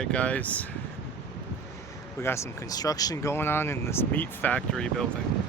Alright guys, we got some construction going on in this meat factory building.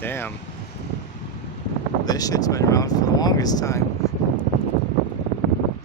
Damn, this shit's been around for the longest time.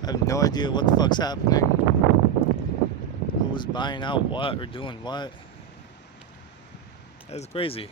I have no idea what the fuck's happening, who's buying out what or doing what. That's crazy.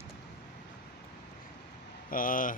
Another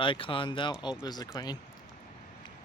icon down. Oh, there's a crane.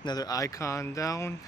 Another icon down.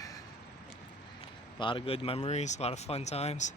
A lot of good memories, a lot of fun times.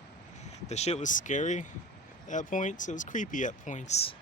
The shit was scary at points. It was creepy at points,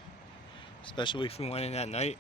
especially if we went in at night.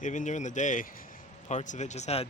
Even during the day, parts of it just had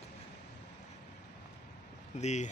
the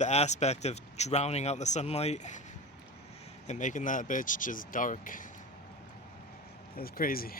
aspect of drowning out the sunlight and making that bitch just dark. It was crazy.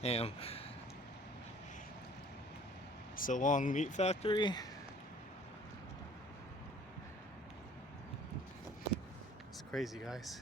Damn. So long, meat factory. It's crazy, guys.